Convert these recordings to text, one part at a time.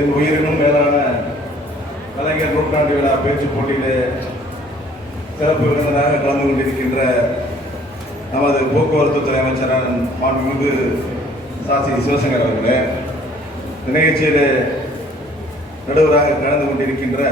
என் உயிரினும் மேலான கலைஞர் நூற்றாண்டு விழா பேச்சு போட்டியிலே சிறப்பு விருந்தினராக கலந்து கொண்டிருக்கின்ற நமது போக்குவரத்து துறை அமைச்சரான மாண்புமிகு சாசி சிவசங்கர் அவர்களே, நிகழ்ச்சியிலே நடுவராக கலந்து கொண்டிருக்கின்ற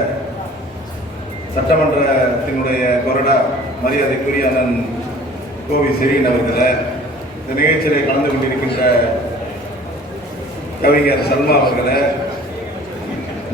சட்டமன்றத்தினுடைய கொறடா மரியாதைக்குரிய அண்ணன் கோவி செரீன் அவர்களே, இந்த நிகழ்ச்சியிலே கலந்து கொண்டிருக்கின்ற கவிஞர் சல்மா அவர்களே,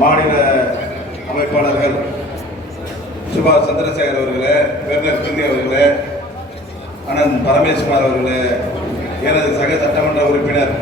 மாநில அமைப்பாளர்கள் சுபாஷ் சந்திரசேகர் அவர்களே, வேர்னர் பிந்தி அவர்களே, அண்ணன் பரமேஸ்வர் அவர்களே, எனது சக சட்டமன்ற உறுப்பினர்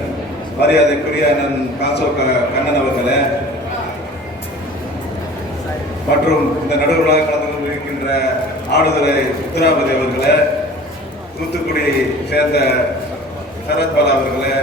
மரியாதைக்குரிய அண்ணன் காசோ கண்ணன் அவர்களே மற்றும் இந்த நடுவராக கலந்து கொண்டிருக்கின்ற ஆடுதுறை உத்தராபதி அவர்களே, தூத்துக்குடி சேர்ந்த சரத்பாலா அவர்களே,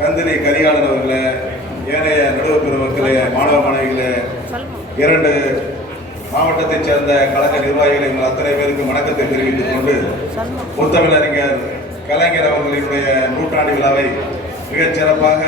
கந்திரி கரிகாலன் அவர்களே, ஏனைய நடுவர் பெருமக்களே, மாணவ மாணவிகளே, 2 மாவட்டத்தைச் சேர்ந்த கழக நிர்வாகிகளை உங்கள் அத்தனை பேருக்கு வணக்கத்தை தெரிவித்துக் கொண்டு முத்தமிழறிஞர் கலைஞர் அவர்களினுடைய நூற்றாண்டு விழாவை மிகச் சிறப்பாக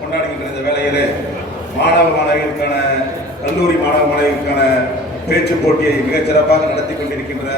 கொண்டாடுகின்ற இந்த வேளையிலே மாணவ மாணவிகளுக்கான கல்லூரி மாணவ மாணவிகளுக்கான பேச்சு போட்டியை மிகச் சிறப்பாக நடத்தி கொண்டிருக்கின்ற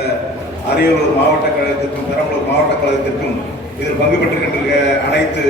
அரியலூர் மாவட்ட கழகத்திற்கும் பெரம்பலூர் மாவட்ட கழகத்திற்கும் இதில் பங்கு பெற்றிருக்கின்ற அனைத்து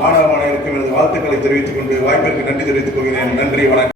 மாணவ மாணவிகளுக்கும் எனது வாழ்த்துக்களை தெரிவித்துக் கொண்டு வாய்ப்பிற்கு நன்றி தெரிவித்துக் கொள்கிறேன். நன்றி, வணக்கம்.